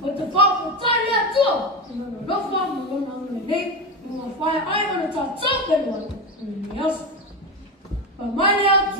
Wat de fuck wat zijn je toe? En dan van me dan de week, en dan fly I want to talk one. Yes. But my out.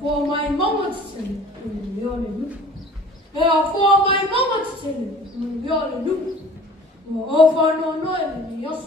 For my moments in the early for my moments in the early over no in the yes.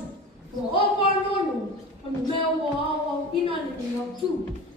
Over no. On the mail wall in the Autu.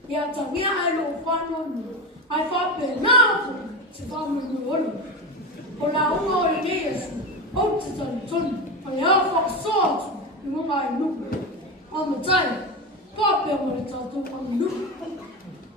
Yet I don't find no. I thought now to come in the order. For now, all it is, Autu on the alpha sword, you know, I look on the time. Pop them on the tattoo on the look.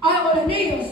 I already is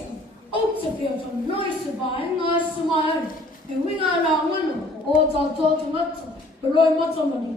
Autu fields on the noise by nice smile, and we are now one, all tattoo to matter, the Roy Matamani.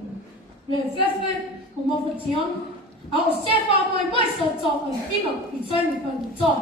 The Fefe, whom of the young, I will step out my myself top and finger beside me from the top.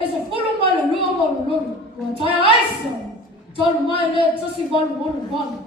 It's a full of my room, what I saw. John Mile, Tussie Bon, one.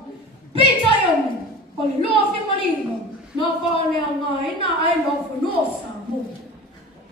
Be tired, for the law of Malingo. Not far near mine, I love for no sound.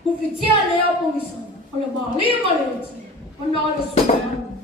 Who fit here, they are police, or the Barley Mality, or not a sweet man.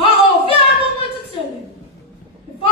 Oh, fear, I want to tell you. If I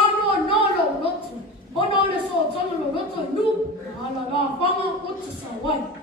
know, not to. One all the sort of not to loop, and a farmer put to some white.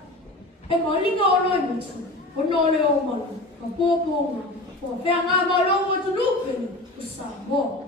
And Malingo alignments, or no, the old man, a poor woman. For fair I'm all over to look in some more.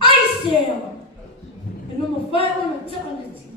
I say, and I'm a fire on a eternity,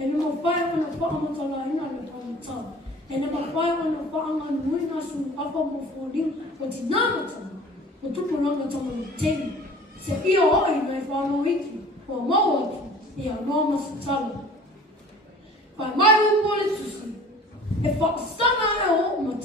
and I'm a fire on a farm on the line on the top, and I'm a fire on a farm on the winners who offer more for him, but it's not a time. But to put on the top of the table. Say, you are in my farm waiting for more, the enormous talent. By my own politics, if I stand on a home,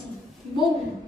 moment.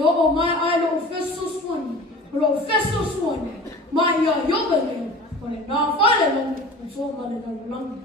Oh, my idol festus one, or festus one, my yoga there, but it now followed and so by the long.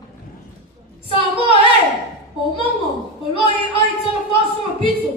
Some more, eh? Oh, Mongo, or lawyer, I tell a pastor pizza.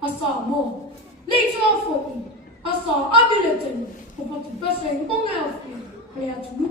I saw more. Later off for me, I saw ability for what the best and long out there, I had to do.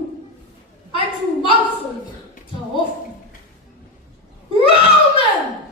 I threw mouths to off. Roman!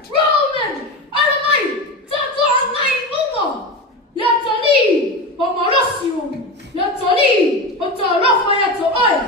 Gatoloai, Pomerosium, Gatoloai, Gatoloai, Gatoloai.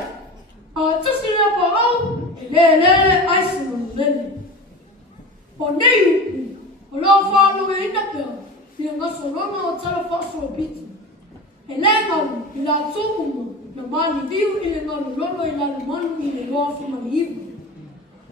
Just in the ball, Lele, Iceland, Lele. For Navy, a law following in the bill, you must alone tell a fossil beating. And then, in that tomb, the money view in the Lolo in the money in the law from the evening.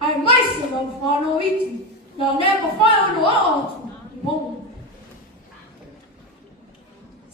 I myself follow it, they'll never fire on the wall.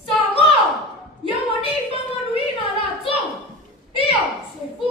Sama, yang ni panganuina la tong. Ia, se fu,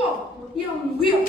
yang will.